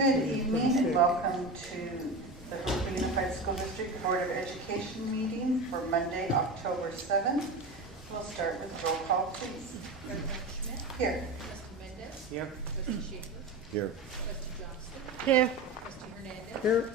Good evening and welcome to the Jurupa Unified School District Board of Education meeting for Monday, October 7th. We'll start with roll call, please. Here. Trustee Mendez. Here. Trustee Schaefer. Here. Trustee Johnston. Here. Trustee Hernandez. Here.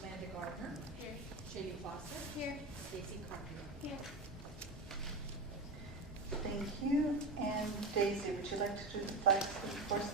Amanda Gardner. Here. Shady Foster. Here. Stacy Carpenter. Here. Thank you. And Daisy, would you like to do the flags for the course?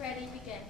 Ready, begin.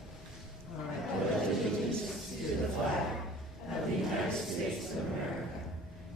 I pledge allegiance to the flag of the United States of America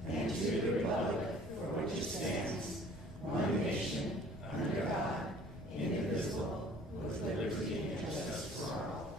and to the republic for which it stands, one nation, under God, indivisible, with liberty and justice for all.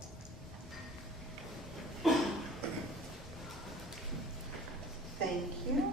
Thank you.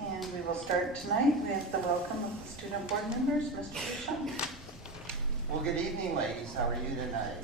And we will start tonight with the welcome of the student board members. Mr. Duchamp. Well, good evening, ladies. How are you tonight?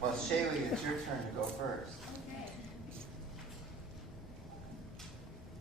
Well, Shaylee, it's your turn to go first.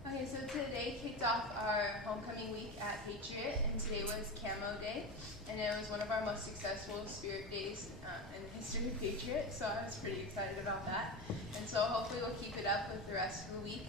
Okay, so today kicked off our homecoming week at Patriot, and today was Camo Day, and it was one of our most successful spirit days in the history of Patriot, so I was pretty excited about that. And so hopefully we'll keep it up with the rest of the week.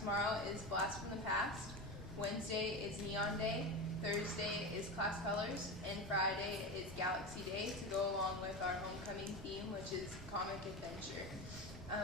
Tomorrow is Blast from the Past, Wednesday is Neon Day, Thursday is Class Colors, and Friday is Galaxy Day to go along with our homecoming theme, which is Comic Adventure.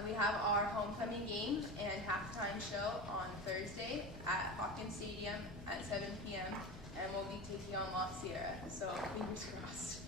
We have our homecoming game and halftime show on Thursday at Hawkins Stadium at 7 p.m. and we'll be taking on La Sierra, so fingers crossed.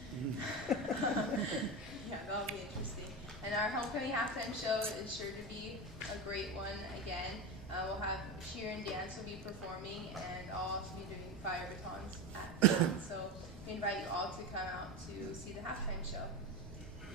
Yeah, that'll be interesting. And our homecoming halftime show is sure to be a great one again. We'll have cheer and dance will be performing, and I'll also be doing fire batons at the end. So we invite you all to come out to see the halftime show.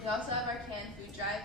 We also have our canned food drive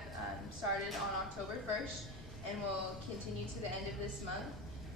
started on October 1st, and will continue to the end of this month.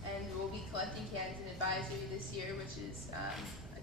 And we'll be collecting cans in advisory this year, which is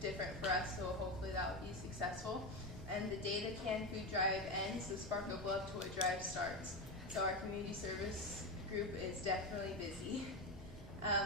different for us, so hopefully that will be successful. And the day the canned food drive ends, the Spark of Love toy drive starts. So our community service group is definitely busy.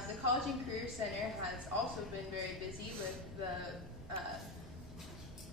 The College and Career Center has also been very busy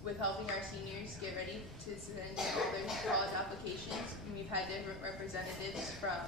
with helping our seniors get ready to send in all their college applications. And we've had different representatives from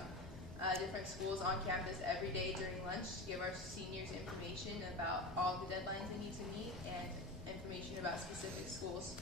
different schools on campus every day during lunch to give our seniors information about all the deadlines they need to meet and information about specific schools.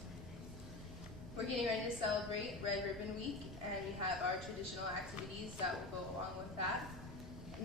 We're getting ready to celebrate Red Ribbon Week, and we have our traditional activities that will go along with that.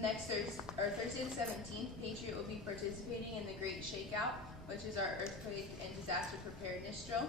Next Thursday the 17th, Patriot will be participating in the Great Shakeout, which is our earthquake and disaster preparedness drill.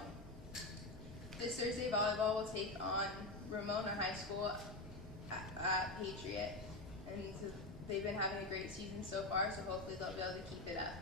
This Thursday, volleyball will take on Ramona High School at Patriot, and so they've been having a great season so far, so hopefully they'll be able to keep it up.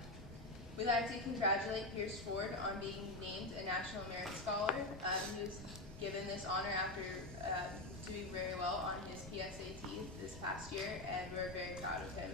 We'd like to congratulate Pierce Ford on being named a National Merit Scholar. He was given this honor after doing very well on his PSAT this past year, and we're very proud of him.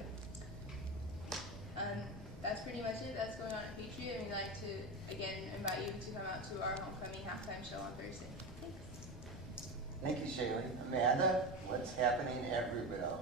That's pretty much it that's going on at Patriot, and we'd like to, again, invite you to come out to our homecoming halftime show on Thursday. Thanks. Thank you, Shaylee. Amanda, what's happening at Rubio?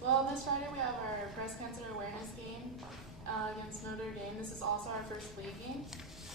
Well, this Friday we have our breast cancer awareness game against Notre Dame. This is also our first league game,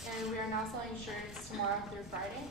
and we are now selling shirts tomorrow through Friday.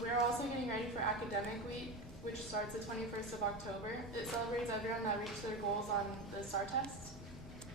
We are also getting ready for Academic Week, which starts the 21st of October. It celebrates everyone that reached their goals on the STAR test,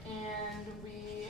and we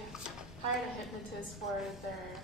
hired a hypnotist for their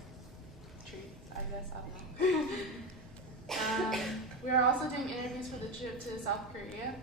treat, I guess, I don't know. We are also doing interviews for the trip to South Korea,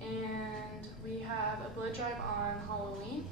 and we have a blood drive on Halloween.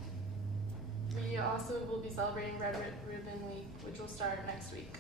We also will be celebrating Red Ribbon Week, which will start next week.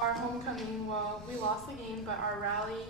Our homecoming, well, we lost the game, but our rally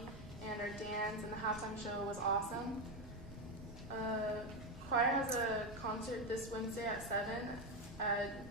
and our dance and the halftime show was awesome. Choir has a concert this Wednesday at 7 at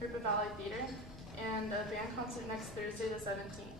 Jurupa Valley Theater, and a band concert next Thursday the 17th.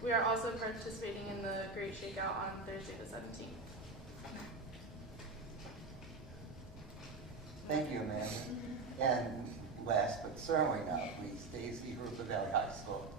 We are also participating in the Great Shakeout on Thursday the 17th. Thank you, Amanda. And last but certainly not least, Daisy, Jurupa Valley High School.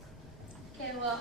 Okay, well,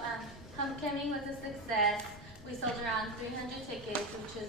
homecoming was a success. We sold around 300 tickets, which is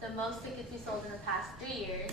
the most tickets we sold in the past 3 years.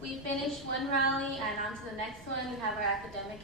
We finished one rally and on to the next one. We have our academic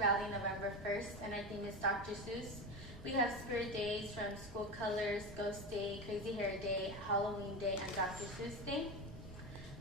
rally November 1st, and our theme is Dr. Seuss. We have spirit days from School Colors, Ghost Day, Crazy Hair Day, Halloween Day, and Dr. Seuss Day.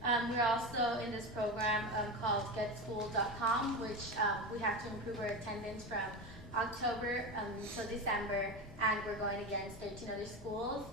We're also in this program called GetSchool.com, which we have to improve our attendance from October to December, and we're going against 13 other schools.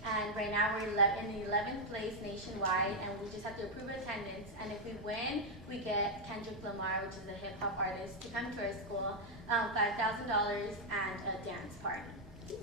And right now we're in the 11th place nationwide, and we just have to approve attendance. And if we win, we get Kendrick Lamar, which is a hip hop artist, to come to our school, $5,000 and a dance party.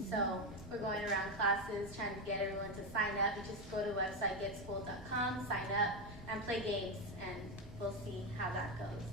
So we're going around classes trying to get everyone to sign up. You just go to the website getschool.com, sign up, and play games, and we'll see how that goes.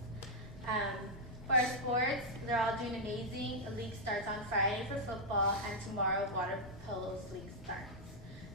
For our sports, they're all doing amazing. The league starts on Friday for football, and tomorrow water polo's league starts.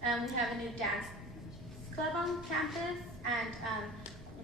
We have a new dance club on campus, and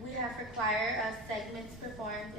we have for choir segments performed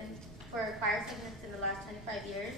for choir segments in the last 25 years.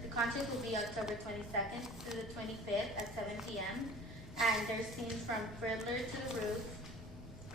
The concert will be October 22nd to the 25th at 7 p.m. And there's scenes from Fiddler to the Roof,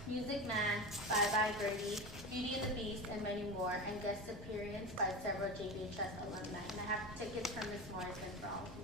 Music Man, Bye Bye Birdie, Beauty and the Beast, and many more, and guest appearance by several JBHS alumni. And I have tickets from Ms. Morrison for all of you.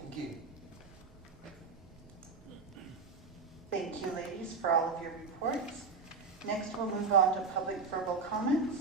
Thank you. Thank you, ladies, for all of your reports. Next, we'll move on to public verbal comments.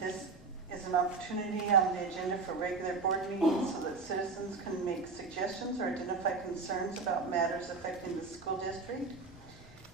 This is an opportunity on the agenda for regular board meetings so that citizens can make suggestions or identify concerns about matters affecting the school district.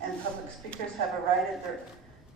And public speakers have a right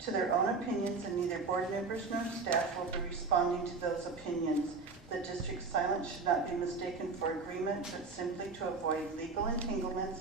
to their own opinions, and neither board members nor staff will be responding to those opinions. The district's silence should not be mistaken for agreement, but simply to avoid legal entanglements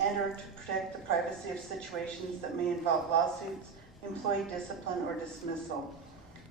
and or to protect the privacy of situations that may involve lawsuits, employee discipline, or dismissal.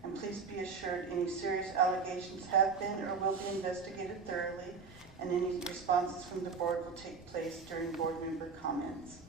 And please be assured any serious allegations have been or will be investigated thoroughly, and any responses from the board will take place during board member comments.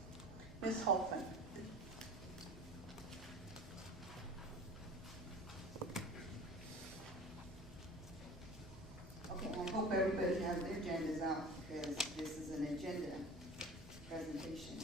Ms. Holfen. Okay, I hope everybody has their agendas out because this is an agenda presentation.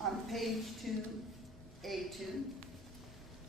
On page 2A2,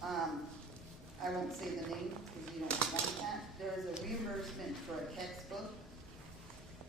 I won't say the name because you don't want that. There is a reimbursement for a textbook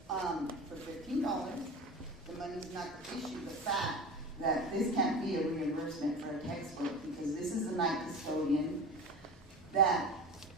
for $15. The money's not the issue. The fact that this can't be a reimbursement for a textbook because this is a night custodian that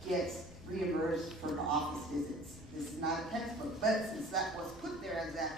gets reimbursed for office visits. This is not a textbook, but since that was put there as that,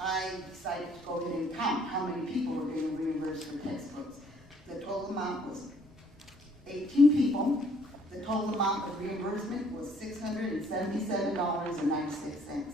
I decided to go ahead and count how many people were being reimbursed for textbooks. The total amount was 18 people. The total amount of reimbursement was $677.96.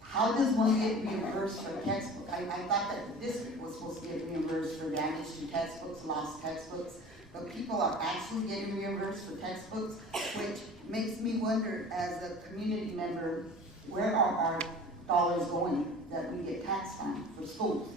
How does one get reimbursed for a textbook? I thought that the district was supposed to get reimbursed for damage to textbooks, lost textbooks, but people are actually getting reimbursed for textbooks, which makes me wonder as a community member, where are our dollars going that we get taxed on for schools?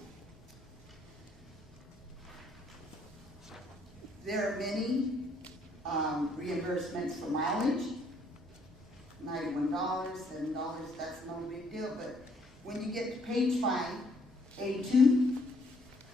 There are many reimbursements for mileage, $91, $7, that's no big deal, but when you get to page 5, A2,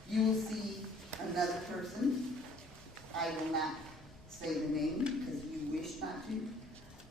you will see another person. I will not say the name because you wish not to,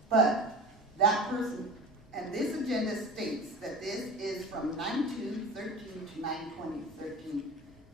but that person, and this agenda states that this is from 9/2/13 to 9/20/13.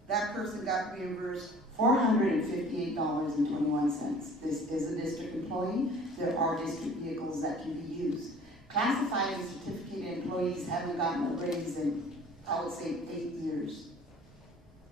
That person got reimbursed $458.21. This is a district employee. There are district vehicles that can be used. Classified and certificated employees haven't gotten a raise in, I would say, 8 years.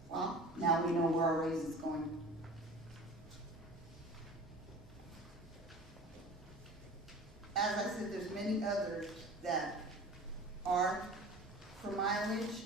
Well, now we know where our raise is going. As I said, there's many others that are for mileage,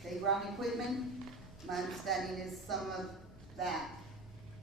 playground equipment. My understanding is some of that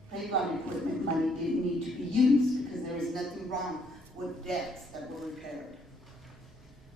playground equipment money didn't need to be used because there was nothing wrong with decks that were repaired.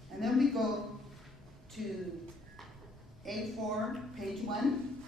And then we go to A4, page 1.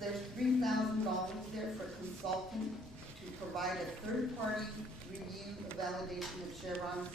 there's $3,000 there for a consultant to provide a third-party review of validation of Chevron's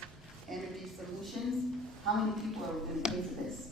energy solutions. How many people are going to pay for this?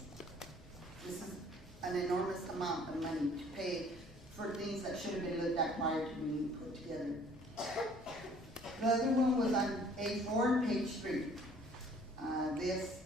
This is an enormous amount of money to pay for things that should have been looked at prior to being put together. The other one was on A4, page 3. This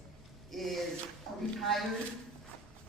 is a retired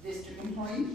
district employee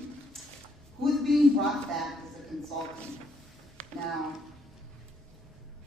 who's being brought back as a consultant. Now,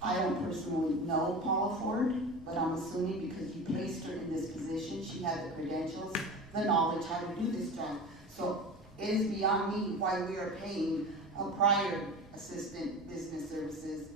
I don't personally know Paula Ford, but I'm assuming because you placed her in this position, she had the credentials, the knowledge how to do this job. So it is beyond me why we are paying a prior assistant business services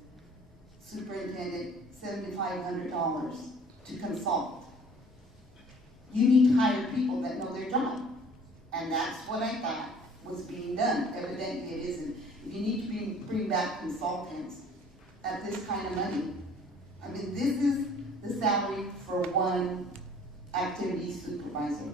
superintendent $7,500 to consult. You need to hire people that know their job. And that's what I thought was being done. Evidently it isn't. If you need to bring back consultants at this kind of money, I mean, this is the salary for one activity supervisor.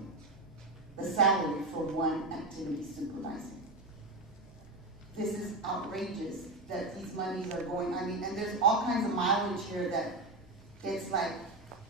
The salary for one activity supervisor. This is outrageous that these monies are going, I mean, and there's all kinds of mileage here that it's like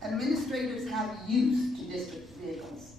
administrators have use to district vehicles.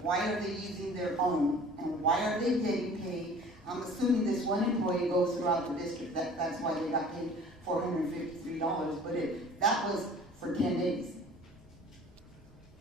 Why are they using their own? And why are they getting paid? I'm assuming this one employee goes throughout the district, that's why they got paid $453, but that was for 10 days.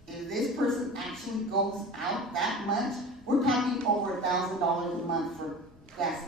If this person actually goes out that much, we're talking over $1,000 a month for gas.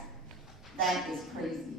That is crazy.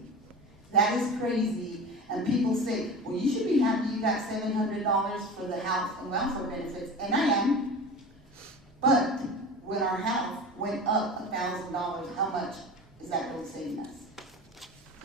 That is crazy. And people say, well, you should be happy you got $700 for the health and welfare benefits. And I am. But when our health went up $1,000, how much is that really saving us?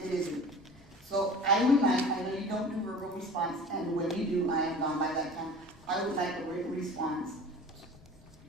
It isn't. So I would like, I know you don't do verbal response, and when you do, I am gone by that time. I would like a written response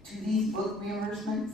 to these book reimbursements.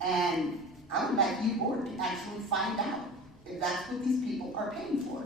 And I would like you board to actually find out if that's what these people are paying for,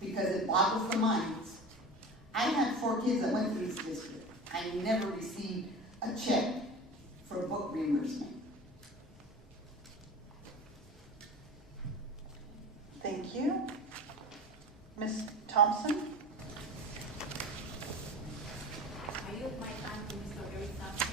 because it boggles the minds. I had 4 kids that went through this district. I never received a check for book reimbursement. Thank you. Ms. Thompson? I yield my time to Mr. Gary Thompson,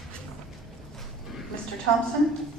please. Mr. Thompson?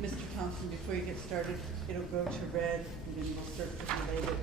Mr. Thompson, before you get started, it'll go to red, and then we'll circulate it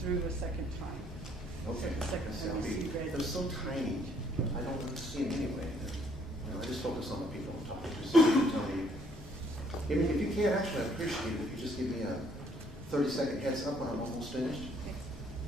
through a second time. Okay. The second time we see red. They're so tiny, I don't see them anyway. You know, I just focus on the people I'm talking to, so you can tell me. I mean, if you can't, actually, I appreciate it if you just give me a 30-second heads up when I'm almost finished.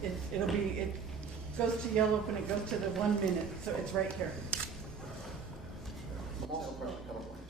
It goes to yellow when it goes to the 1 minute, so it's right here. I'm also partially colorblind,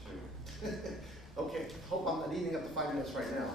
too. Okay, hope I'm not eating up the 5 minutes right now.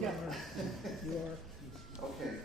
Yeah. You are. Okay.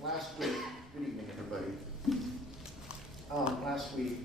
Last week, good evening, everybody. Last week,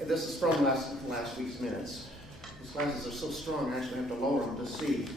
and this is from last week's minutes. These glasses are so strong, I actually have to lower them to see.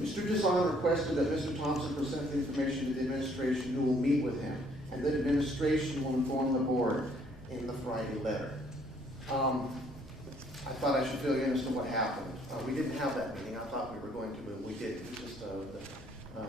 Mr. Dison requested that Mr. Thompson present the information to the administration, who will meet with him, and the administration will inform the board in the Friday letter. I thought I should fill you in as to what happened. We didn't have that meeting. I thought we were going to, but we didn't. It just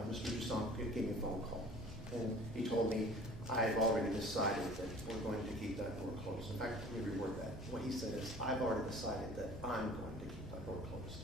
Mr. Dusson gave me a phone call, and he told me I've already decided that we're going to keep that door closed. In fact, let me reword that. What he said is, I've already decided that I'm going to keep that door closed.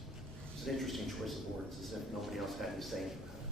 It's an interesting choice of words, as if nobody else had to say anything about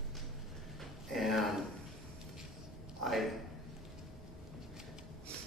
it. And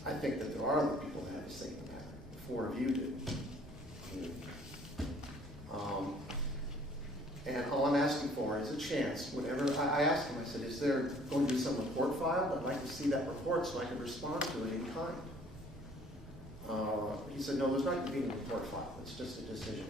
I think that there are other people that have to say in the matter. 4 of you do. And all I'm asking for is a chance. Whenever I asked him, I said, is there going to be some report filed? I'd like to see that report so I can respond to it in kind. He said, no, there's not going to be any report filed. It's just a decision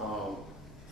I made.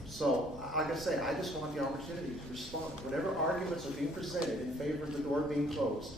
So, like I say, I just want the opportunity to respond. Whatever arguments are being presented in favor of the door being closed,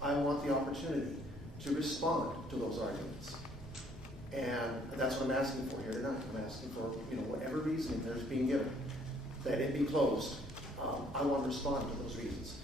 I want the opportunity to respond to those arguments. And that's what I'm asking for here tonight. I'm asking for, whatever reasoning there's being given, that it be closed. I want to respond to those reasons.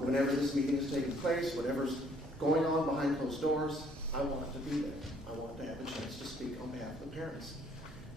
Whenever this meeting is taking place, whatever's going on behind closed doors, I want to be there. I want to have a chance to speak on behalf of the parents.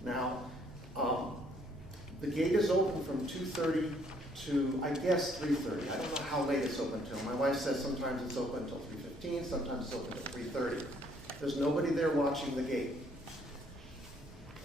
Now, the gate is open from 2:30 to, I guess, 3:30. I don't know how late it's open till. My wife says sometimes it's open until 3:15, sometimes it's open till 3:30. There's nobody there watching the gate.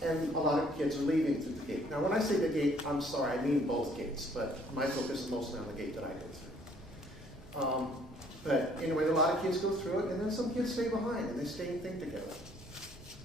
And a lot of kids are leaving through the gate. Now, when I say the gate, I'm sorry, I mean both gates, but my focus is mostly on the gate that I go through. But anyway, a lot of kids go through it, and then some kids stay behind, and they stay and think together.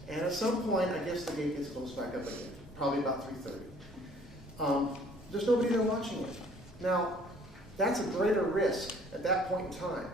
And at some point, I guess the gate gets closed back up again, probably about 3:30. There's nobody there watching it. Now, that's a greater risk at that point in time,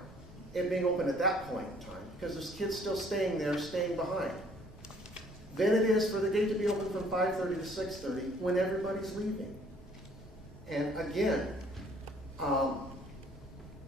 it being open at that point in time, because there's kids still staying there, staying behind, than it is for the gate to be open from 5:30 to 6:30 when everybody's leaving. And again,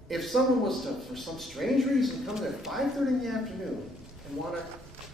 if someone was to, for some strange reason, come there at 5:30 in the afternoon and want to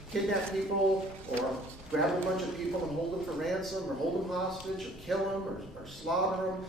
kidnap people or grab a bunch of people and hold them for ransom or hold them hostage or kill them or slaughter them,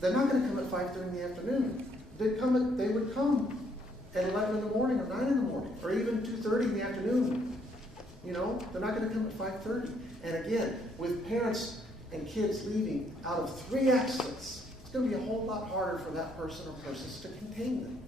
they're not going to come at 5:30 in the afternoon. They would come at 11 in the morning or 9 in the morning or even 2:30 in the afternoon. They're not going to come at 5:30. And again, with parents and kids leaving out of 3 exits, it's going to be a whole lot harder for that person or persons to contain them.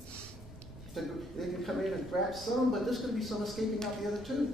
They can come in and grab some, but there's going to be some escaping out the other 2.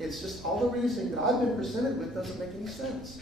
It's just all the reasoning that I've been presented with doesn't make any sense.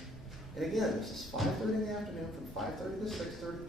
And again, this is 5:30 in the afternoon from 5:30 to 6:30.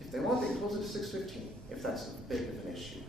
If they want, they can close it to 6:15, if that's a big of an issue.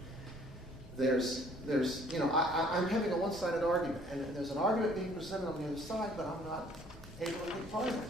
I'm having a one-sided argument, and there's an argument being presented on the other side, but I'm not able to take part in it.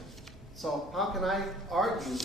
So how can I argue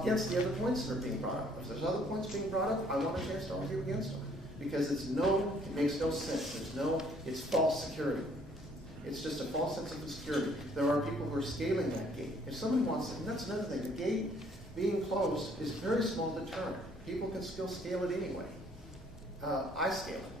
against the other points that are being brought up? If there's other points being brought up, I want a chance to argue against them. Because it makes no sense. It's false security. It's just a false sense of security. There are people who are scaling that gate. If somebody wants it, and that's another thing, the gate being closed is very small deterrent. People can still scale it anyway. I scale it.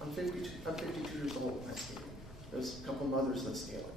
I'm 52 years old and I scale it. There's a couple mothers that scale it.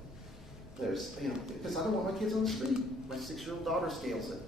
Because I don't want my kids on the street. My 6-year-old daughter scales it,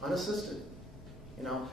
unassisted. Now,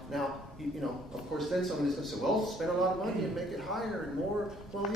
of course, then somebody's going to say, well, spend a lot of money and make it higher and more. Well,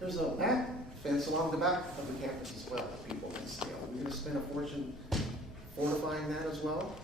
there's a back fence along the back of the campus as well that people can scale. We're going to spend a fortune fortifying that as well.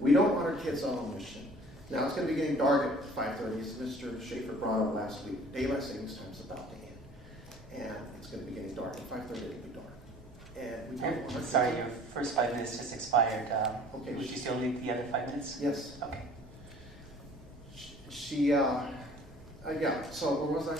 We don't want our kids on mission. Now, it's going to be getting dark at 5:30, as Mr. Schaefer brought up last week. Daylight savings time is about to end. And it's going to be getting dark. At 5:30, it'll be dark. And we don't want our kids Sorry, your first 5 minutes just expired. Okay. Would you still need the other 5 minutes? Yes. Okay. Yeah, so where was I?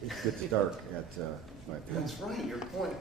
It gets dark at 5:30. That's right, your point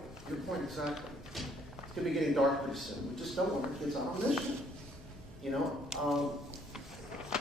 exactly. It's going to be getting dark pretty soon. We just don't want our kids on a mission.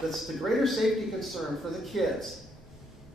That's the greater safety concern for the kids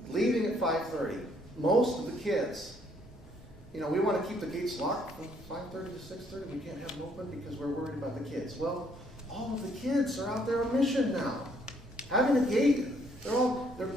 leaving at 5:30. Most of the kids, we want to keep the gates locked from 5:30 to 6:30. We can't have them open because we're worried about the kids. Well, all of the kids are out there on mission now. Having a gate, they're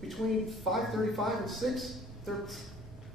between 5:35 and 6.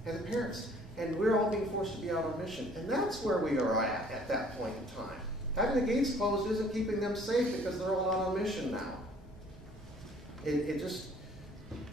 And the parents, and we're all being forced to be out on mission. And that's where we are at that point in time. Having the gates closed isn't keeping them safe because they're all out on mission now.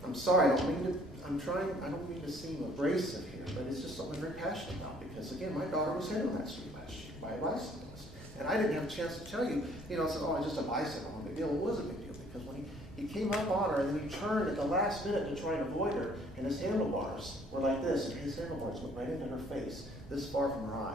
I'm sorry, I don't mean to seem abrasive here, but it's just something I'm very passionate about because, again, my daughter was hit on that street last year by a bicyclist. And I didn't have a chance to tell you, I said, oh, it's just a bicycle, no big deal. It was a big deal because when he came up on her and then he turned at the last minute to try and avoid her, and his handlebars were like this, and his handlebars went right into her face, this far from her eye.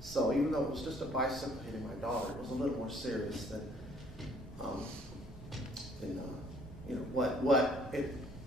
So even though it was just a bicycle hitting my daughter, it was a little more serious than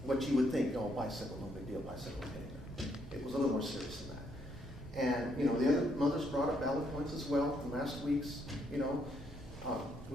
what you would think. Oh, bicycle, no big deal. Bicycle hitting her. It was a little more serious than that. And the other mothers brought up valid points as well from last week's. We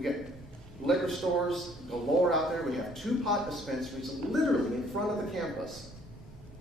got liquor stores galore out there. We have 2 pot dispensaries literally in front of the campus,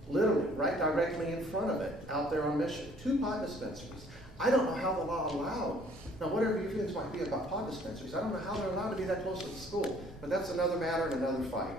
literally right directly in front of it, out there on mission. 2 pot dispensaries. I don't know how the law allowed. Now, whatever your feelings might be about pot dispensaries, I don't know how they're allowed to be that close to the school. But that's another matter and another fight.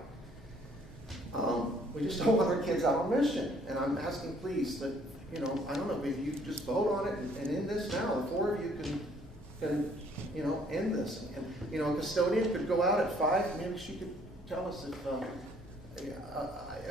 We just don't want our kids out on mission. And I'm asking, please, that, I don't know, maybe you just vote on it and end this now. The four of you can end this. And, a custodian could go out at 5, maybe she could tell us if,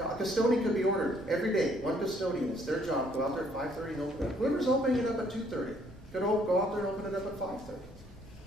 a custodian could be ordered every day. One custodian, it's their job, go out there at 5:30 and open it up. Whoever's opening it up at 2:30, could go out there and open it up at 5:30.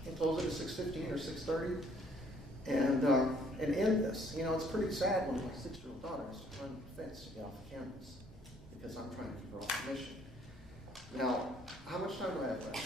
And close it at 6:15 or 6:30. And end this. It's pretty sad when my 6-year-old daughter has to climb the fence to get off the campus because I'm trying to keep her off the mission. Now, how much time do I have left?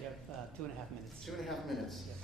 You have 2.5 minutes. 2.5 minutes. Yep.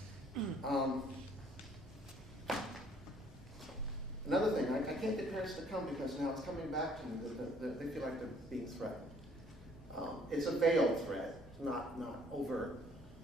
Another thing, I can't get parents to come because now it's coming back to me that they feel like they're being threatened. It's a veiled threat, not overt,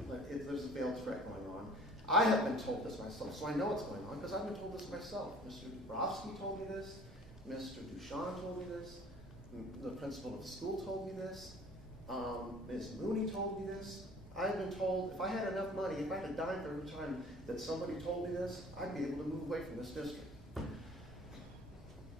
but there's a veiled threat going on. I have been told this myself, so I know what's going on because I've been told this myself. Mr. Dabrowski told me this, Mr. Duchamp told me this, the principal of the school told me this, Ms. Mooney told me this. I've been told if I had enough money, if I had a dime for every time that somebody told me this, I'd be able to move away from this district.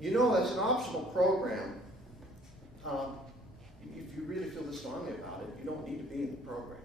That's an optional program. If you really feel this strongly about it, you don't need to be in the program.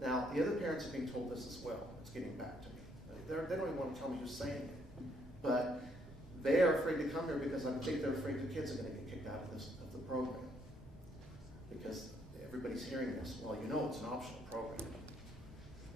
Now, the other parents are being told this as well. It's getting back to me. They don't even want to tell me who's saying it. But they are afraid to come here because I think they're afraid the kids are going to get kicked out of the program. Because everybody's hearing this. Well, it's an optional program.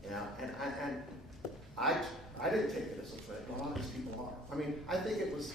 Yeah, and I didn't take it as a threat. A lot of these people are. I think it was.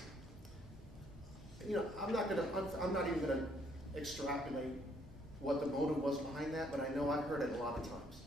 I'm not even gonna extrapolate what the motive was behind that, but I know I've heard it a lot of times.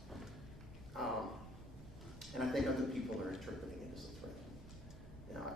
And I think other people are interpreting it as a threat.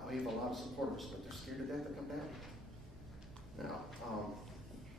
I have a lot of supporters, but they're scared to death to come down. Now, how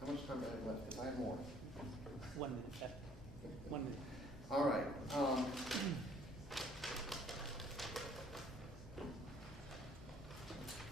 much time do I have left? Because I have more. 1 minute left. 1 minute. All right.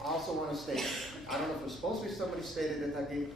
I also want to state, I don't know if there's supposed to be somebody stationed at that gate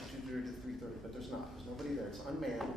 from 2:30 to 3:30, but there's not. There's nobody there. It's unmanned.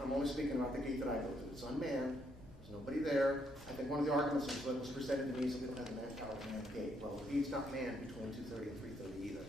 I'm only speaking about the gate that I go to. It's unmanned. There's nobody there. I think one of the arguments that was presented to me is that we don't have the manpower to man the gate. Well, the gate's not manned between 2:30 and 3:30 either.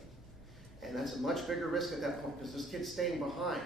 And that's a much bigger risk at that point because this kid's staying behind.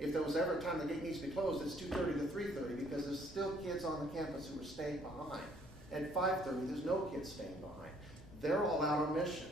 If there was ever a time the gate needs to be closed, it's 2:30 to 3:30 because there's still kids on the campus who are staying behind. At 5:30, there's no kids staying behind. They're all out on mission.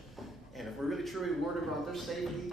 And if we're really truly worried about their safety,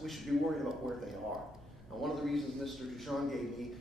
we should be worried about where they are. Now, one of the reasons Mr. Duchamp gave me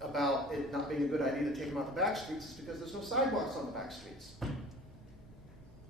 about it not being a good idea to take them out the back streets is because there's no sidewalks on the back streets.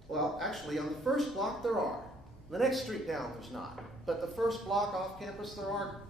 Well, actually, on the first block, there are. The next street down, there's not. But the first block off campus, there are.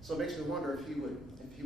So it makes me wonder if he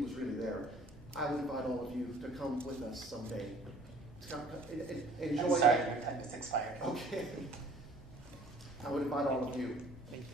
was really there. I would invite all of you to come with us someday. Enjoy. I'm sorry, your time is expired. Okay. I would invite all of you.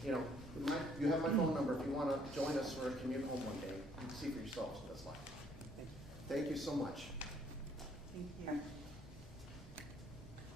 You have my phone number if you want to join us for a commute home one day. You can see for yourselves what it's like. Thank you so much. Thank you.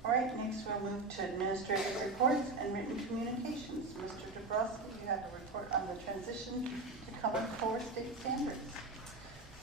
All right, next we'll move to administrative reports and written communications. Mr. Dabrowski, you have a report on the transition to Common Core state standards.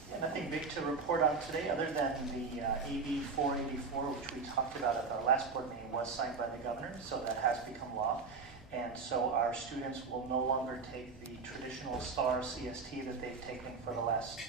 Yeah, nothing big to report on today other than the AB 484, which we talked about at our last board meeting, was signed by the governor, so that has become law. And so our students will no longer take the traditional STAR CST that they've taken for the last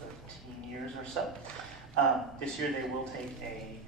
13 years or so. This year they will take a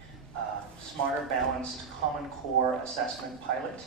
Smarter Balanced Common Core Assessment Pilot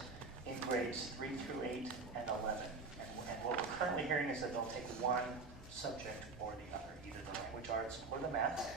in grades 3 through 8 and 11. And what we're currently hearing is that they'll take one subject or the other, either the language arts or the math.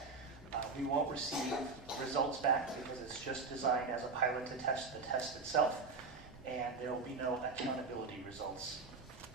We won't receive results back because it's just designed as a pilot to test the test itself. And there will be no accountability results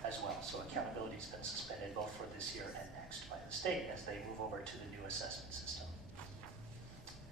as well. So accountability has been suspended both for this year and next by the state as they move over to the new assessment system.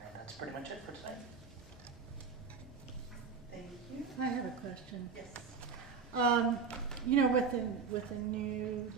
And that's pretty much it for tonight. Thank you. I have a question. Yes. With the new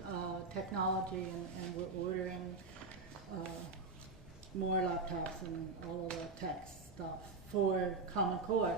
technology and we're ordering more laptops and all of the tech stuff for Common Core,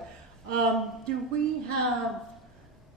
do we have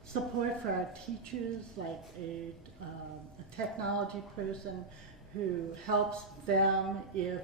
support for our teachers, like a technology person who helps them if,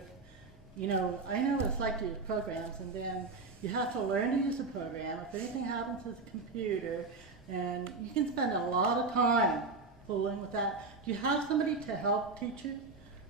I know it's like these programs, and then You have to learn to use the program. If anything happens with the computer, and you can spend a lot of time fooling with that. Do you have somebody to help teach you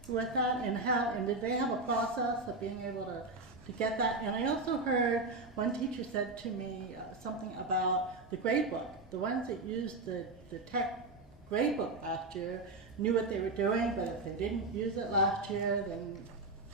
with that? And did they have a process of being able to get that? And I also heard one teacher said to me something about the grade book. The ones that used the tech grade book last year knew what they were doing, but if they didn't use it last year, then,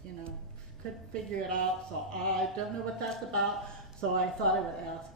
you know, couldn't figure it out. So I don't know what that's about, so I thought I would ask.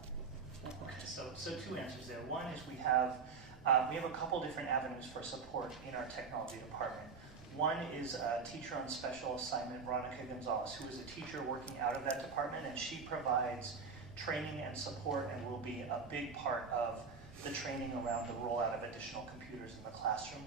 Okay, so two answers there. One is we have a couple different avenues for support in our technology department. One is a teacher on special assignment, Veronica Gonzalez, who is a teacher working out of that department, and she provides training and support and will be a big part of the training around the rollout of additional computers in the classroom.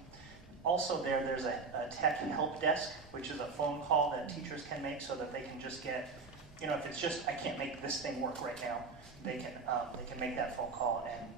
Also there's a tech help desk, which is a phone call that teachers can make so that they can just get, you know, if it's just, I can't make this thing work right now, they can make that phone call, and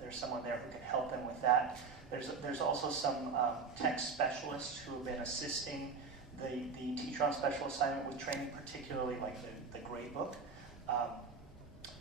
there's someone there who can help them with that. There's also some tech specialists who have been assisting the teacher on special assignment with training, particularly like the gradebook.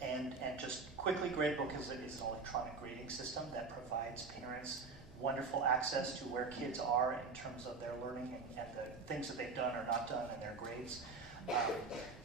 And just quickly, Gradebook is an electronic grading system that provides parents wonderful access to where kids are in terms of their learning and the things that they've done or not done in their grades.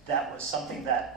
That was something that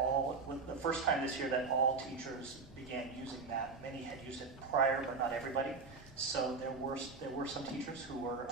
the first time this year that all teachers began using that. Many had used it prior, but not everybody. So there were some teachers who were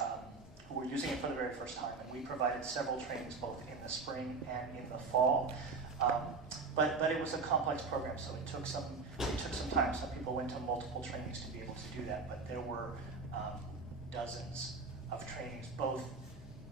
using it for the very first time, and we provided several trainings both in the spring and in the fall. But it was a complex program, so it took some time. Some people went to multiple trainings to be able to do that, but there were dozens of trainings, both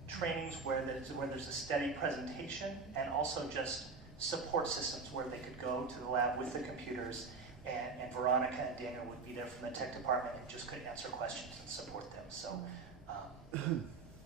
trainings where there's a steady presentation and also just support systems where they could go to the lab with the computers, and Veronica and Daniel would be there from the tech department and just could answer questions and support them. So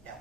yeah,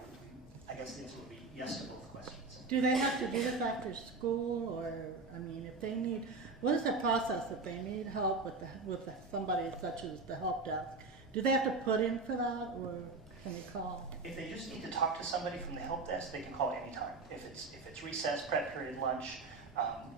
I guess the answer would be yes to both questions. Do they have to do this after school, or, I mean, if they need, what is the process if they need help with somebody such as the help desk? Do they have to put in for that, or can they call? If they just need to talk to somebody from the help desk, they can call anytime. If it's recess, prep period, lunch,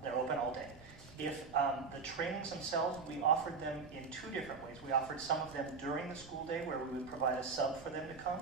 they're open all day. If the trainings themselves, we offered them in two different ways. We offered some of them during the school day where we would provide a sub for them to come.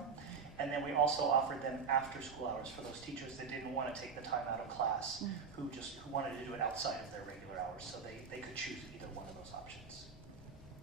And then we also offered them after school hours for those teachers that didn't want to take the time out of class, who wanted to do it outside of their regular hours. So they could choose either one of those options.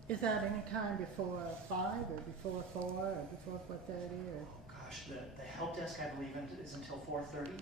Is that any time before 5 or before 4 or before 4:30? Or? Oh gosh, the help desk I believe is until 4:30.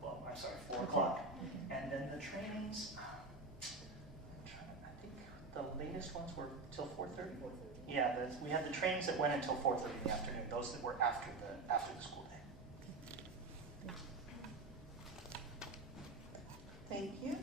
Well, I'm sorry, 4 o'clock. And then the trainings, I think the latest ones were till 4:30. Yeah, we had the trainings that went until 4:30 in the afternoon. Those that were after the school day. Thank you.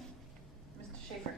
Mr. Schaefer.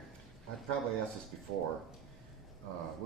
I've probably asked this before.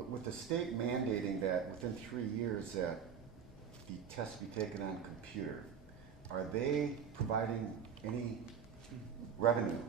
With the state mandating that within 3 years that the test be taken on computer, are they providing any revenue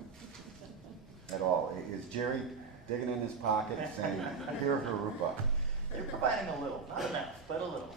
at all? Is Jerry digging in his pocket and saying, here, Jurupa? They're providing a little, not enough, but a little.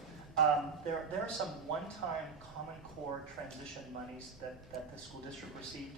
There are some one-time Common Core transition monies that the school district received,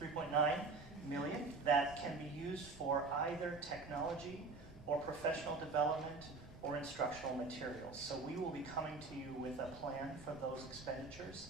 3.9 million that can be used for either technology or professional development or instructional materials. So we will be coming to you with a plan for those expenditures.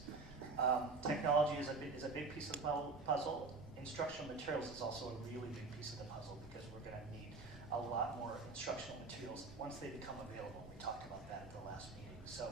Technology is a big piece of the puzzle. Instructional materials is also a really big piece of the puzzle because we're going to need a lot more instructional materials once they become available. We talked about that at the last meeting. So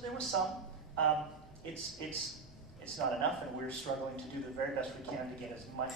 there was some. It's not enough, and we're struggling to do the very best we can to get as much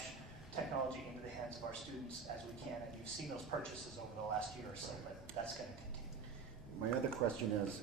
technology into the hands of our students as we can. And you've seen those purchases over the last year or so, but that's going to continue. My other question is,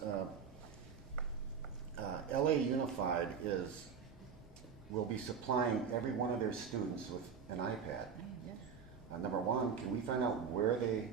LA Unified will be supplying every one of their students with an iPad. Number one, can we find out where they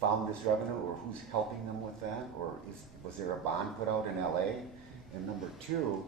found this revenue, or who's helping them with that, or was there a bond put out in LA? And number two,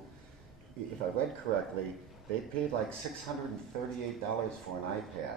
if I read correctly, they paid like $638 for an iPad.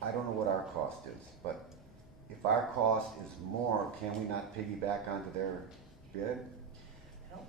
I don't know what our cost is, but if our cost is more, can we not piggyback onto their bid?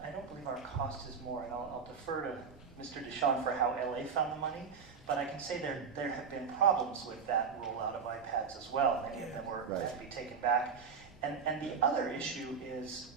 I don't believe our cost is more, and I'll defer to Mr. Deshawn for how LA found the money, but I can say there have been problems with that rollout of iPads as well. Many of them were Right. had to be taken back. And the other issue is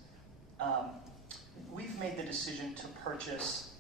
we've made the decision to purchase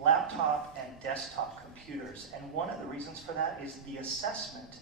laptop and desktop computers, and one of the reasons for that is the assessment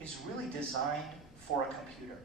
is really designed for a computer.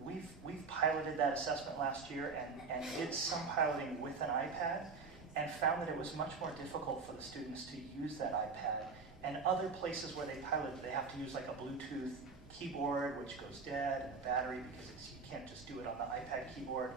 We've piloted that assessment last year and did some piloting with an iPad and found that it was much more difficult for the students to use that iPad. And other places where they piloted, they have to use like a Bluetooth keyboard, which goes dead, and a battery, because you can't just do it on the iPad keyboard.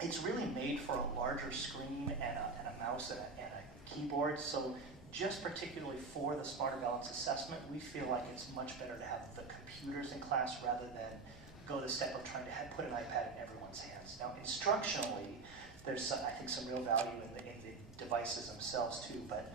It's really made for a larger screen and a mouse and a keyboard. So just particularly for the Smarter Balance assessment, we feel like it's much better to have the computers in class rather than go the step of trying to put an iPad in everyone's hands. Now, instructionally, there's I think some real value in the devices themselves too, but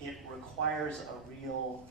it requires a real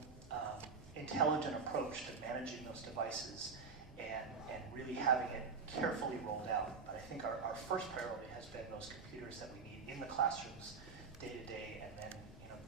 intelligent approach to managing those devices and really having it carefully rolled out. But I think our first priority has been those computers that we need in the classrooms day to day, and then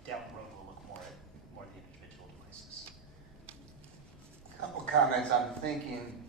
down the road we'll look more at the individual devices. Couple comments. I'm thinking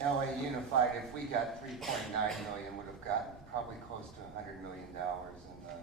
LA Unified, if we got 3.9 million, would have gotten probably close to $100 million in the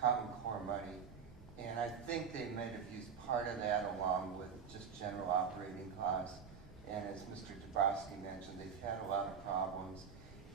Common Core money. And I think they might have used part of that along with just general operating costs. And as Mr. Dabrowski mentioned, they've had a lot of problems,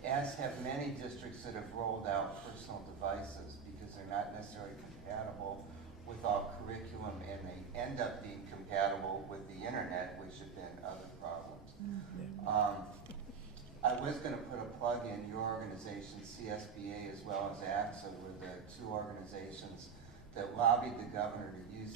as have many districts that have rolled out personal devices because they're not necessarily compatible with all curriculum, and they end up being compatible with the internet, which have been other problems. I was going to put a plug in. Your organization, CSBA, as well as AXA, were the two organizations that lobbied the governor to use,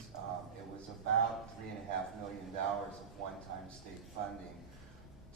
it was about $3.5 million of one-time state funding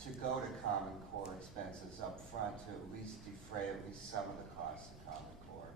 to go to Common Core expenses up front to at least defray at least some of the costs of Common Core.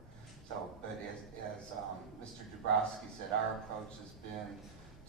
So, but as Mr. Dabrowski said, our approach has been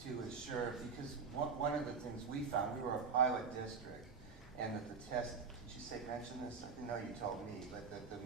to assure, because one of the things we found, we were a pilot district, and that the test, did you mention this? I didn't know you told me, but that the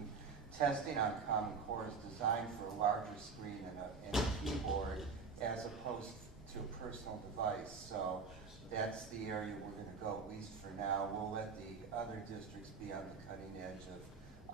testing on Common Core is designed for a larger screen and a keyboard as opposed to a personal device. So that's the area we're going to go, at least for now. We'll let the other districts be on the cutting edge of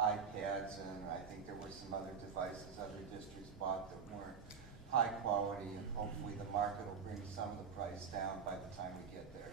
iPads, and I think there were some other devices other districts bought that weren't high quality, and hopefully the market will bring some of the price down by the time we get there.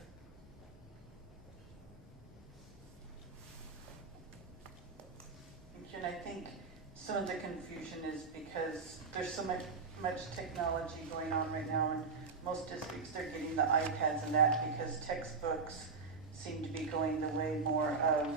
And I think some of the confusion is because there's so much technology going on right now, and most districts, they're getting the iPads and that because textbooks seem to be going the way more of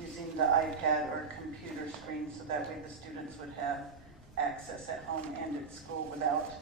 using the iPad or computer screen, so that way the students would have access at home and at school without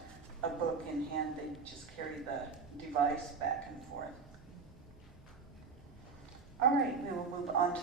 a book in hand. They just carry the device back and forth. All right, we will move on to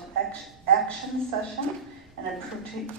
action session and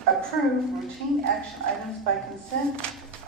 approve routine action items by consent.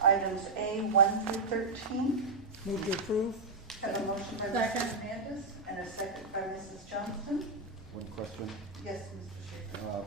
Items A1 through 13. Move to approve. Have a motion by Mrs. Hernandez and a second by Mrs. Johnston. One question. Yes, Mr. Schaefer.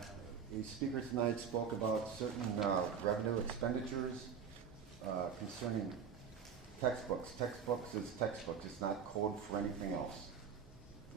A speaker tonight spoke about certain revenue expenditures concerning textbooks. Textbooks is textbooks. It's not code for anything else.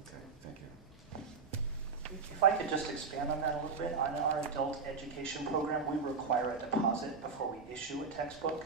Okay, thank you. If I could just expand on that a little bit, on our adult education program, we require a deposit before we issue a textbook.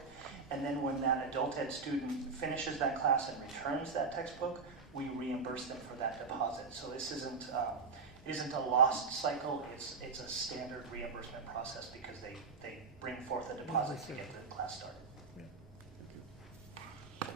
And then when that adult ed student finishes that class and returns that textbook, we reimburse them for that deposit. So this isn't a lost cycle, it's a standard reimbursement process because they bring forth a deposit to get the class started.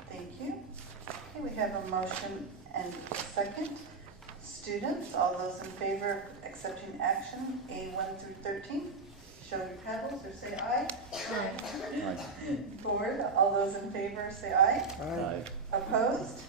Thank you. Okay, we have a motion and a second. Students, all those in favor of accepting action A1 through 13, show your paddles or say aye. Aye. Board, all those in favor say aye. Aye. Opposed?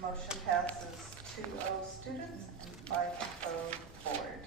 Motion passes 2-0 students and 5-0 board.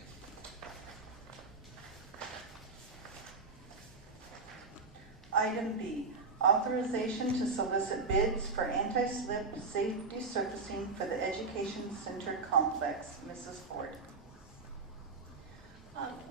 Item B, Authorization to solicit bids for anti-slip safety surfacing for the Education Center complex. Mrs. Ford.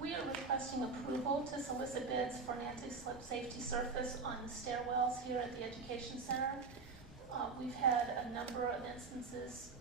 We are requesting approval to solicit bids for an anti-slip safety surface on the stairwells here at the Education Center. We've had a number of instances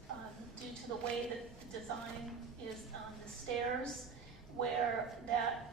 due to the way that the design is on the stairs where that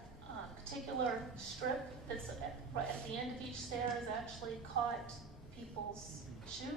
particular strip that's right at the end of each stair has actually caught people's shoe.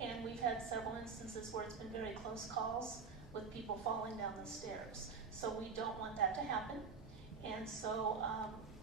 And we've had several instances where it's been very close calls with people falling down the stairs. So we don't want that to happen. And so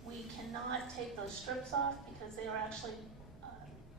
we cannot take those strips off because they are actually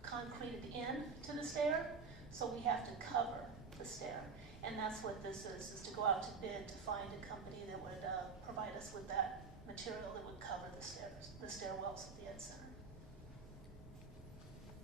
concreted in to the stair. So we have to cover the stair. And that's what this is to go out to bid to find a company that would provide us with that material that would cover the stairs, the stairwells at the Ed Center.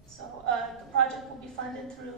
So the project will be funded through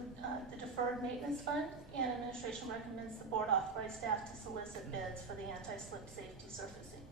the Deferred Maintenance Fund, and administration recommends the board authorize staff to solicit bids for the anti-slip safety surfacing.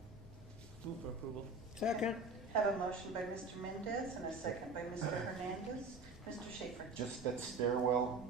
Move for approval. Second. Have a motion by Mr. Mendez and a second by Mr. Hernandez. Mr. Schaefer. Just that stairwell?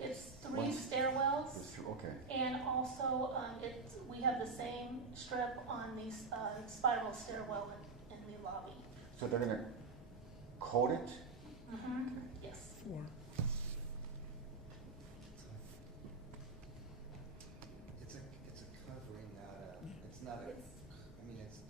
It's three stairwells, Okay. and also we have the same strip on the spiral stairwell in the lobby. So they're gonna coat it? Mm-hmm. Yes. It's a covering, not a,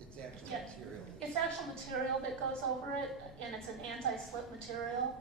it's actual Yeah. material. It's actual material that goes over it, and it's an anti-slip material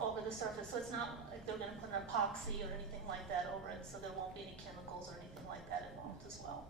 over the surface. So it's not like they're going to put an epoxy or anything like that over it, so there won't be any chemicals or anything like that involved as well.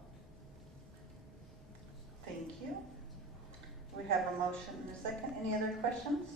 Thank you. We have a motion and a second. Any other questions?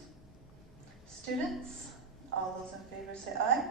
Students, all those in favor say aye.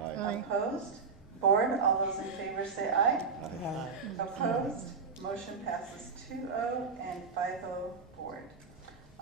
Aye. Opposed? Board, all those in favor say aye. Aye. Opposed? Motion passes 2-0 and 5-0 board.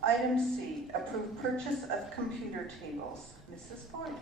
Item C, approve purchase of computer tables. Mrs. Ford.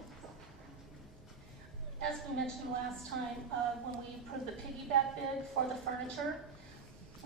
As we mentioned last time, when we approved the piggyback bid for the furniture,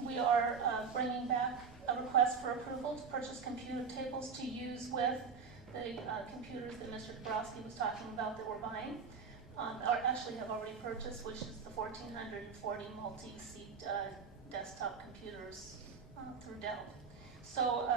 we are bringing back a request for approval to purchase computer tables to use with the computers that Mr. Dabrowski was talking about that we're buying, or actually have already purchased, which is the 1,440 multi-seat desktop computers through Dell. So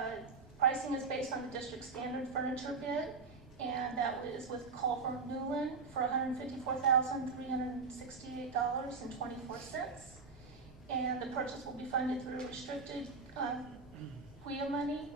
pricing is based on the district standard furniture bid, and that is with Culver Newland for $154,368.24. And the purchase will be funded through restricted WIA money,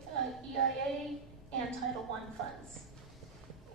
EIA, and Title I funds.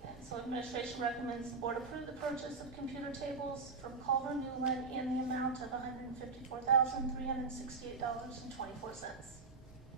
And so administration recommends the board approve the purchase of computer tables from Culver Newland in the amount of $154,368.24.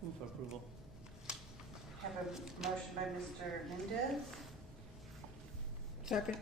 Move for approval. Have a motion by Mr. Mendez Second.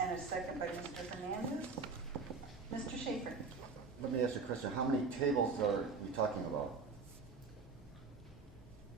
and a second by Mr. Hernandez. Mr. Schaefer. Let me ask you a question. How many tables are we talking about?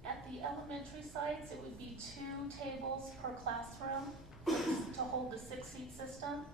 At the elementary sites, it would be 2 tables per classroom to hold the 6-seat system.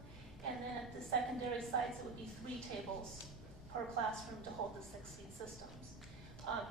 And then at the secondary sites, it would be 3 tables per classroom to hold the 6-seat systems.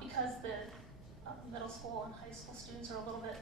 Because the middle school and high school students are a little bit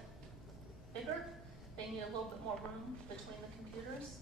bigger, they need a little bit more room between the computers.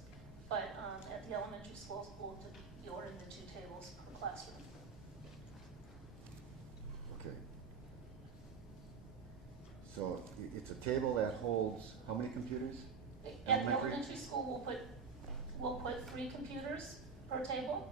But at the elementary schools, we'll be ordering the 2 tables per classroom. Okay. So it's a table that holds how many computers? At the elementary school, we'll put 3 computers per table.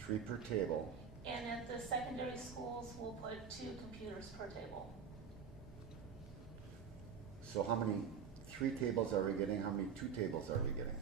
3 per table. And at the secondary schools, we'll put 2 computers per table. So how many 3 tables are we getting? How many 2 tables are we getting?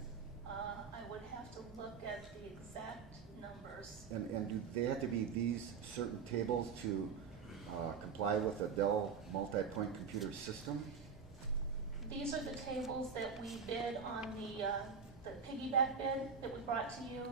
I would have to look at the exact numbers. And do they have to be these certain tables to comply with the Dell multi-point computer system? These are the tables that we bid on the piggyback bid that we brought to you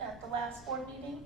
at the last board meeting.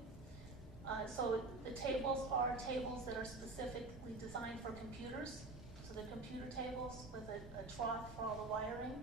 So the tables are tables that are specifically designed for computers. So they're computer tables with a trough for all the wiring.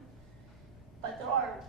But there are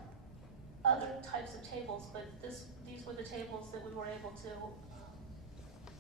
other types of tables, but these were the tables that we were able to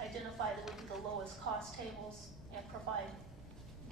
identify that would be the lowest cost tables and provide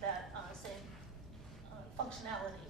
that same functionality.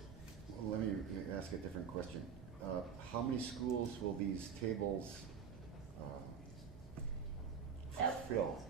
Well, let me ask a different question. How many schools will these tables fill?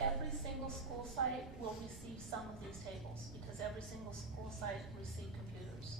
Every single school site will receive some of these tables because every single school site receive computers.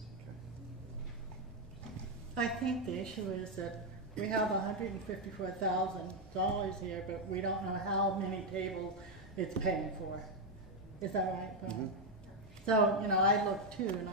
I think the issue is that we have $154,000 here, but we don't know how many tables it's paying for. Is that right, Brian? Mhm. So, I look too, and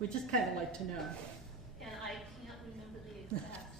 we just kind of like to know. And I can't remember the exact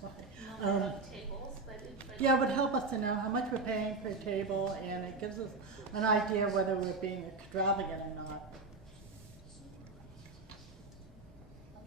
number of tables, but Yeah, it would help us to know how much we're paying per table, and it gives us an idea whether we're being extravagant or not.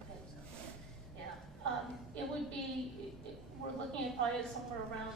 Okay. Yeah, it would be, we're looking at probably somewhere around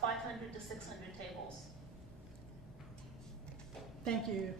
500 to 600 tables. Thank you.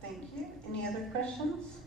Thank you. Any other questions?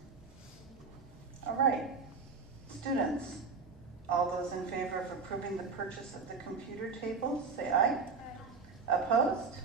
All right. Students, all those in favor of approving the purchase of the computer tables, say aye. Aye. Opposed?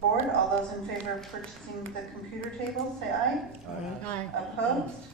Board, all those in favor of purchasing the computer tables, say aye. Aye. Aye. Opposed?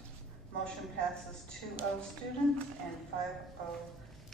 Motion passes 2-0 students and 5-0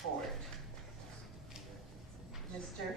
board. Mr.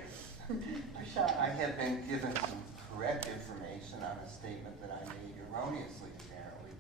Rashawn. I have been given some correct information on a statement that I made erroneously, apparently.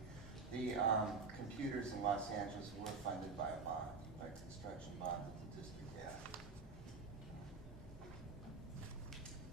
The computers in Los Angeles were funded by a bond, by a construction bond that the district had.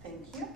Thank you.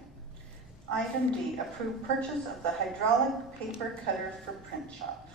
Item D, approve purchase of the hydraulic paper cutter for print shop.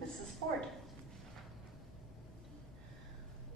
Mrs. Ford.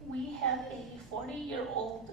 We have a 40-year-old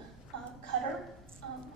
cutter,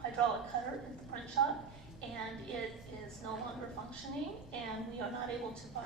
hydraulic cutter at the print shop, and it is no longer functioning, and we are not able to buy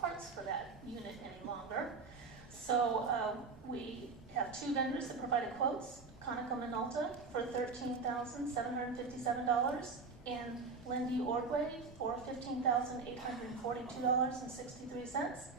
parts for that unit any longer. So we have two vendors that provided quotes, Conoco Minolta for $13,757, and Lindy Ordway for $15,842.63.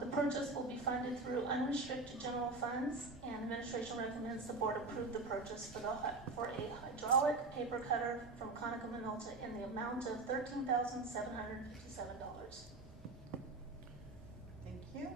The purchase will be funded through unrestricted general funds, and administration recommends the board approve the purchase for a hydraulic paper cutter from Conoco Minolta in the amount of $13,757. Thank you.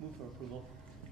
Move for approval.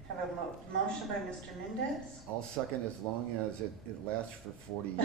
Have a motion by Mr. Mendez. I'll second as long as it lasts for 40 years.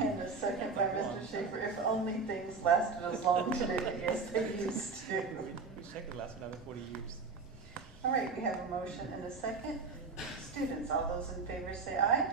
And a second by Mr. Schaefer. If only things lasted as long today as they used to. Wish I could last another 40 years. All right, we have a motion and a second. Students, all those in favor say aye.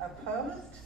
Aye. Opposed?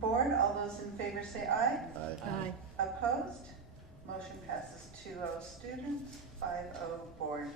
Board, all those in favor say aye. Aye. Aye. Opposed? Motion passes 2-0 students, 5-0 board.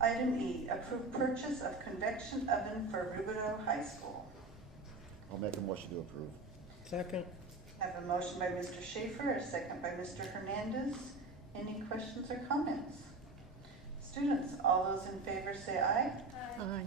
Item E, approve purchase of convection oven for Rubidoux High School. I'll make a motion to approve. Second. Have a motion by Mr. Schaefer, a second by Mr. Hernandez. Any questions or comments? Students, all those in favor say aye. Aye.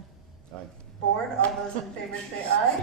Aye. Board, all those in favor say aye.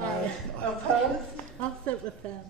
Aye. Opposed? I'll sit with them.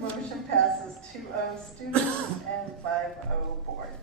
Motion passes 2-0 students and 5-0 board.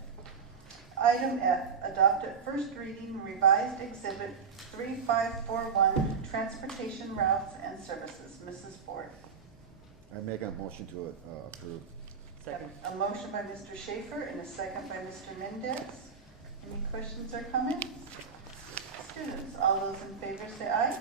Item F, adopt at first reading revised exhibit 3541, transportation routes and services. Mrs. Ford. I make a motion to approve. Second. A motion by Mr. Schaefer and a second by Mr. Mendez. Any questions or comments? Students, all those in favor say aye.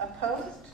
Aye. Opposed?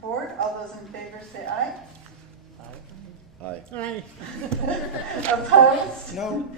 Board, all those in favor say aye. Aye. Aye. Aye. Opposed? No.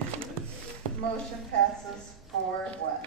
Motion passes 4-1.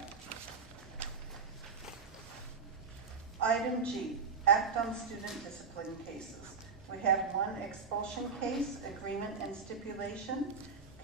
Item G, act on student discipline cases. We have one expulsion case, agreement and stipulation,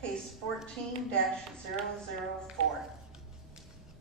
case 14-004.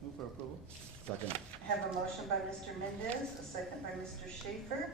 Move for approval. Second. Have a motion by Mr. Mendez, a second by Mr. Schaefer.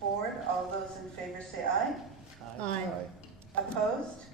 Board, all those in favor say aye. Aye. Opposed?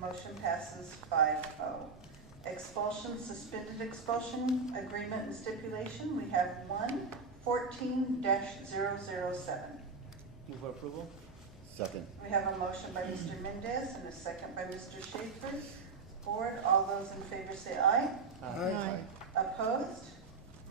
Motion passes 5-0. Expulsion, suspended expulsion, agreement and stipulation. We have one, 14-007. Move for approval. Second. We have a motion by Mr. Mendez and a second by Mr. Schaefer. Board, all those in favor say aye. Aye. Opposed?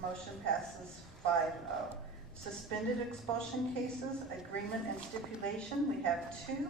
Motion passes 5-0. Suspended expulsion cases, agreement and stipulation, we have 2,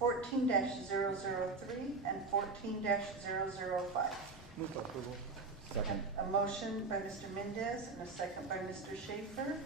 14-003 and 14-005. Move for approval. Second. A motion by Mr. Mendez and a second by Mr. Schaefer.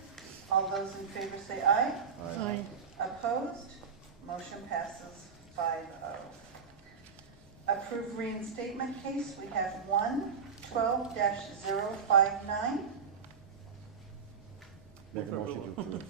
All those in favor say aye. Aye. Opposed? Motion passes 5-0. Approved reinstatement case, we have 1, 12-059. Make a motion to approve.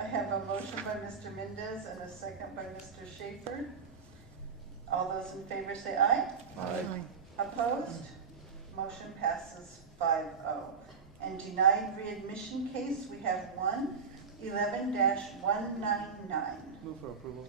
I have a motion by Mr. Mendez and a second by Mr. Schaefer. All those in favor say aye. Aye. Opposed? Motion passes 5-0. And denied readmission case, we have 1, 11-199. Move for approval.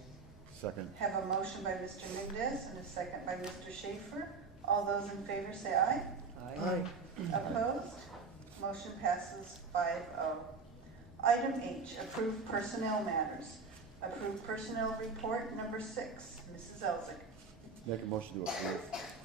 Second. Have a motion by Mr. Mendez and a second by Mr. Schaefer. All those in favor say aye. Aye. Opposed? Motion passes 5-0. Item H, approved personnel matters. Approved personnel report number 6, Mrs. Elzick. Make a motion to approve.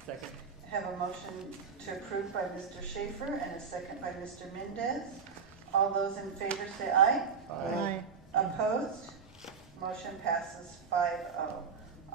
Second. Have a motion to approve by Mr. Schaefer and a second by Mr. Mendez. All those in favor say aye. Aye. Opposed? Motion passes 5-0.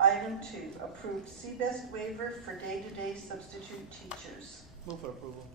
Item 2, approved CBEST waiver for day-to-day substitute teachers. Move for approval.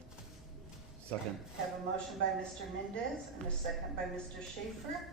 Second. Have a motion by Mr. Mendez and a second by Mr. Schaefer.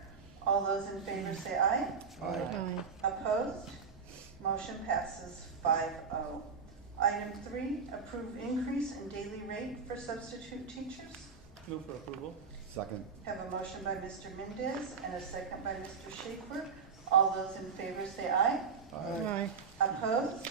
All those in favor say aye. Aye. Opposed? Motion passes 5-0. Item 3, approve increase in daily rate for substitute teachers. Move for approval. Second. Have a motion by Mr. Mendez and a second by Mr. Schaefer. All those in favor say aye. Aye. Opposed?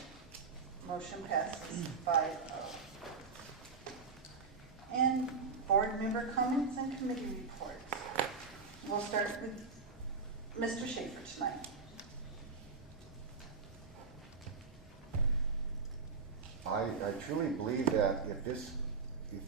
Motion passes 5-0. And board member comments and committee reports. We'll start with Mr. Schaefer tonight. I truly believe that if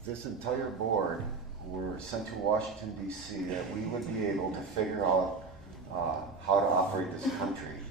this entire board were sent to Washington, D.C., that we would be able to figure out how to operate this country.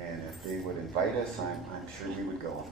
And if they would invite us, I'm sure we would go.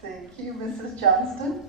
Thank you, Mrs. Johnston.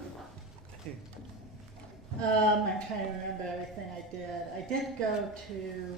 I'm trying to remember everything I did. I did go to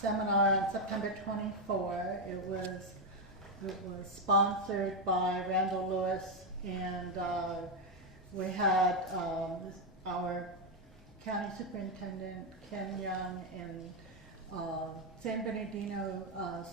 seminar on September 24. It was sponsored by Randall Lewis, and we had our county superintendent Ken Young and San Bernardino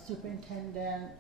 superintendent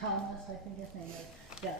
Thomas, I think his name is. Yeah.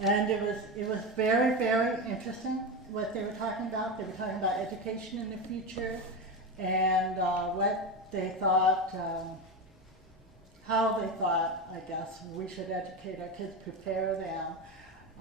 And it was very, very interesting what they were talking about. They were talking about education in the future and what they thought, how they thought, I guess, we should educate our kids, prepare them.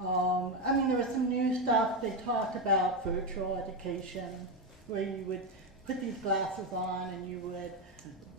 I mean, there was some new stuff. They talked about virtual education, where you would put these glasses on and you would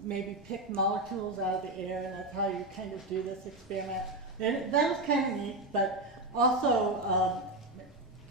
maybe pick molecules out of the air, and that's how you kind of do this experiment. And that was kind of neat, but also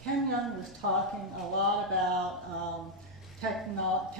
Ken Young was talking a lot about technical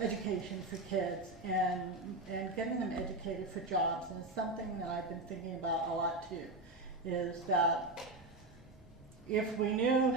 education for kids and getting them educated for jobs. And it's something that I've been thinking about a lot too, is that if we knew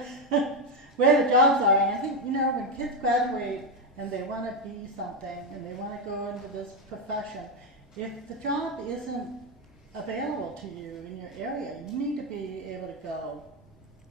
where the jobs are, and I think, you know, when kids graduate and they want to be something and they want to go into this profession, if the job isn't available to you in your area, you need to be able to go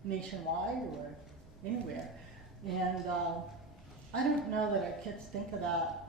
nationwide or anywhere. And I don't know that our kids think of that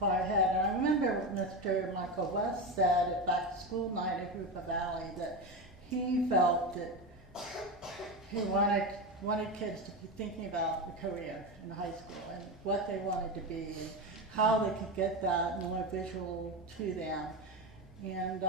far ahead. And I remember Mr. Michael West said at back to school night at Jurupa Valley that he felt that he wanted kids to be thinking about a career in high school and what they wanted to be and how they could get that more visual to them. And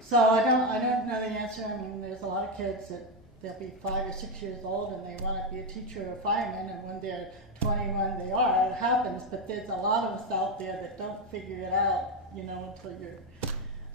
so I don't know the answer. I mean, there's a lot of kids that they'll be 5 or 6 years old and they want to be a teacher or a fireman, and when they're 21 they are. It happens, but there's a lot of us out there that don't figure it out, you know, until you're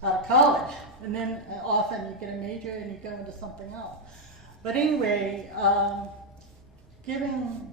out of college. And then often you get a major and you go into something else. But anyway, giving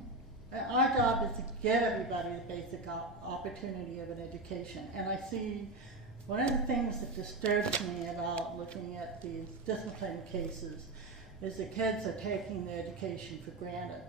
our job is to give everybody the basic opportunity of an education. And I see one of the things that disturbs me about looking at these discipline cases is the kids are taking their education for granted.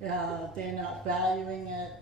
They're not valuing it,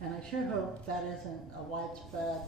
and I sure hope that isn't a widespread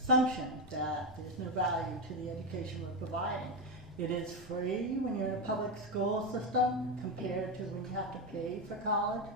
assumption that there's no value to the education we're providing. It is free when you're in a public school system compared to when you have to pay for college.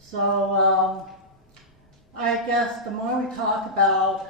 So I guess the more we talk about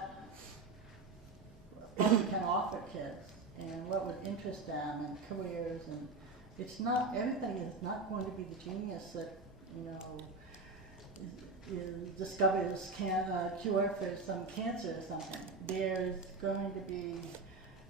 what we can offer kids and what would interest them and careers, and it's not, everybody is not going to be the genius that, you know, discovers cure for some cancer or something. There's going to be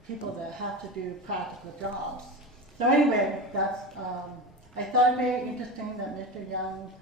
people that have to do practical jobs. So anyway, that's, I thought it very interesting that Mr. Young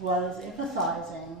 was emphasizing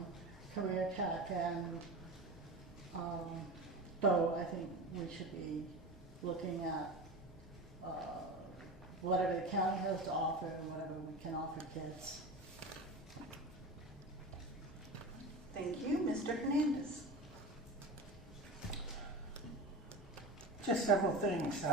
career tech, and so I think we should be looking at whatever the county has to offer and whatever we can offer kids. Thank you. Mr. Hernandez. Just several things.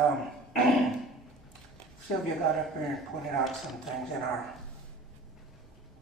Sylvia got up here and pointed out some things in our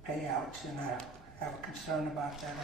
payouts, and I have a concern about that.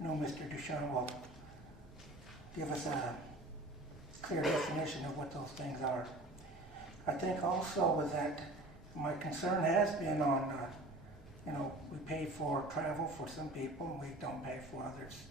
I know Mr. Ducharme will give us a clear definition of what those things are. I think also with that, my concern has been on, you know, we pay for travel for some people and we don't pay for others.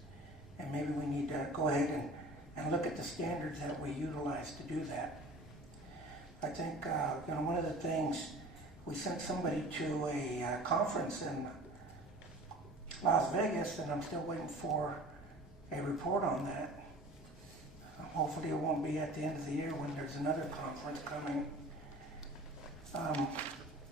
And maybe we need to go ahead and look at the standards that we utilize to do that. I think, you know, one of the things, we sent somebody to a conference in Las Vegas, and I'm still waiting for a report on that. Hopefully it won't be at the end of the year when there's another conference coming.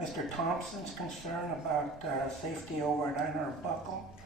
Mr. Thompson's concern about safety over at Einar Buckle.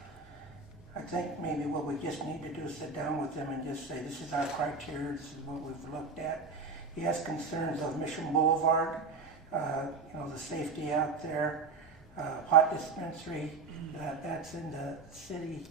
I think maybe what we just need to do is sit down with them and just say, this is our criteria, this is what we've looked at. He has concerns of Mission Boulevard, you know, the safety out there, pot dispensary, that's in the city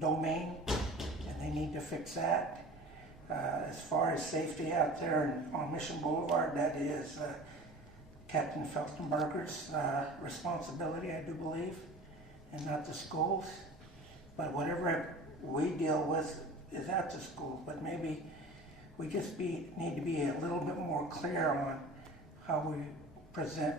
domain, and they need to fix that. As far as safety out there on Mission Boulevard, that is Captain Feltenberger's responsibility, I do believe, and not the schools. But whatever we deal with is at the school. But maybe we just need to be a little bit more clear on how we present,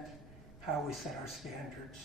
how we set our standards.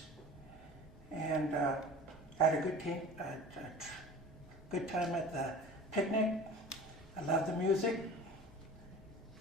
And I had a good time at the picnic. I love the music.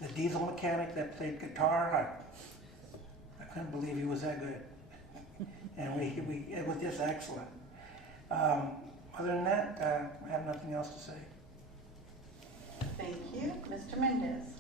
The diesel mechanic that played guitar, I couldn't believe he was that good. And it was just excellent. Other than that, I have nothing else to say. Thank you. Mr. Mendez.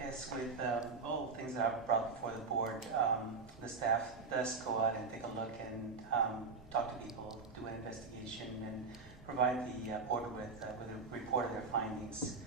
Yes, with all the things that I've brought before the board, the staff does go out and take a look and talk to people, do an investigation, and provide the board with a report of their findings.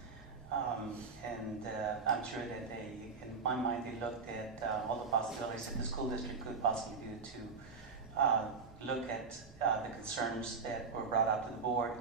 And I'm sure that they, in my mind, they looked at all the possibilities that the school district could possibly do to look at the concerns that were brought out to the board.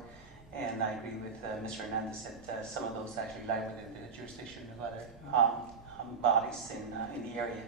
And I agree with Mr. Hernandez that some of those actually lie within the jurisdiction of other bodies in the area.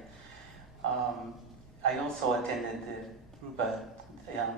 I also attended the Jurupa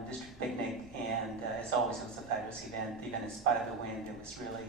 district picnic, and as always, it was a fabulous event. Even in spite of the wind, it was really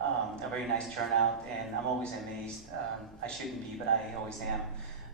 a very nice turnout, and I'm always amazed. I shouldn't be, but I always am,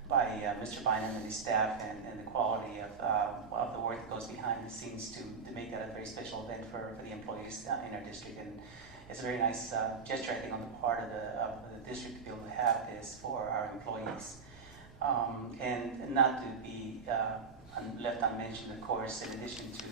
by Mr. Bynum and his staff and the quality of the work that goes behind the scenes to make that a very special event for the employees in our district. And it's a very nice gesture, I think, on the part of the district to be able to have this for our employees. And not to be left unmentioned, of course, in addition to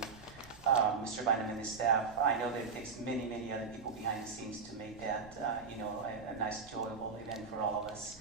Mr. Bynum and his staff, I know that it takes many, many other people behind the scenes to make that, you know, a nice, enjoyable event for all of us.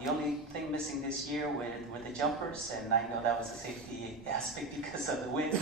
The only thing missing this year were the jumpers, and I know that was a safety aspect because of the wind,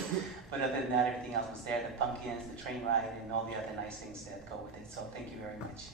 but other than that, everything else was there, the pumpkins, the train ride, and all the other nice things that go with it. So thank you very much.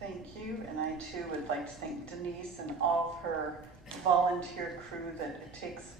Thank you, and I too would like to thank Denise and all of her volunteer crew that it takes.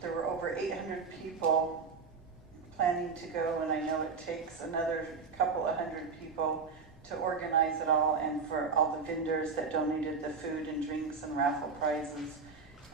There were over 800 people planning to go, and I know it takes another couple of hundred people to organize it all, and for all the vendors that donated the food and drinks and raffle prizes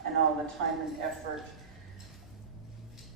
and all the time and effort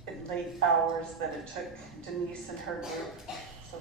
in late hours that it took Denise and her group. So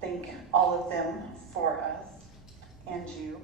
thank all of them for us and you.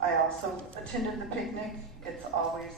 I also attended the picnic. It's always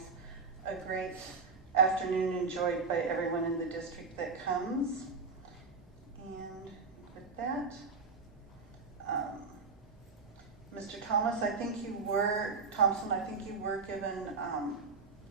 a great afternoon enjoyed by everyone in the district that comes. And with that, Mr. Thompson, I think you were given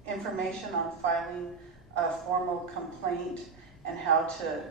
information on filing a formal complaint and how to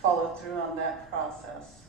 follow through on that process.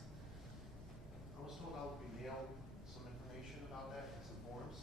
I was told I would be mailed some information about that and some forms.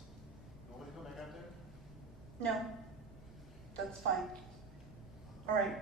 You want me to come back out there? No, that's fine. All right.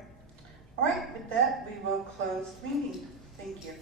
All right, with that, we will close the meeting. Thank you.